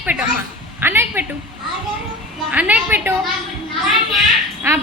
అన్నయ్యకి పెట్టు అమ్మా, అన్నయ్యకి పెట్టు, అన్నయ్యకి పెట్టు.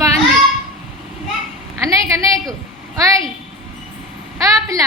బాగుంది. అన్నయ్యకు ఓయ్ పిల్ల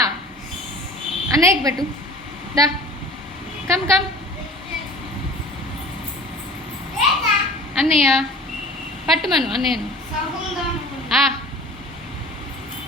అన్నయ్యకి పెట్టు. దా కమ్ కమ్ అన్నయ్య పట్టుమను అన్నయ్యను.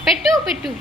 పెట్టు పెట్టు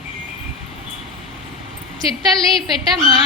చిట్టల్లి పెట్టమ్మా.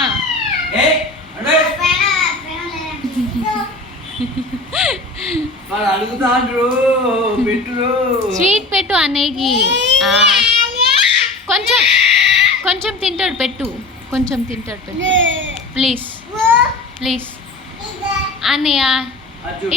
స్వీట్ పెట్టు అన్నయ్యకి. కొంచెం కొంచెం తింటాడు పెట్టు, కొంచెం తింటాడు పెట్టు ప్లీజ్ ప్లీజ్. అన్నయ్య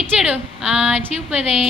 ఇచ్చాడు. చూపరే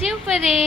చూపరే.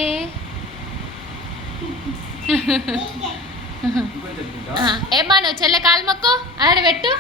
ఏమా నువ్వు చెల్లె కాలు మొక్కు, ఆడ పెట్టు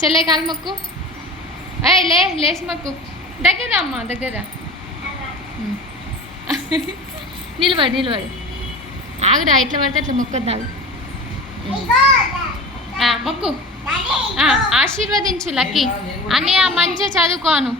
చెల్లె కాలు మొక్కు. లేచి మొక్కు. దగ్గర అమ్మా దగ్గర నిలబడి ఆగురా, ఇట్లా పడితే అట్లా మొక్కద్దు. మొక్కు. ఆశీర్వదించు లక్కీ. అన్నయ్య మంచిగా చదువుకోను.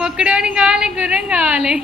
మొక్కడోని కావాలి, గుర్రం కావాలి.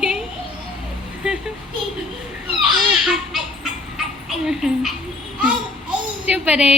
చూపరే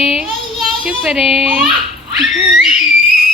చూపరే.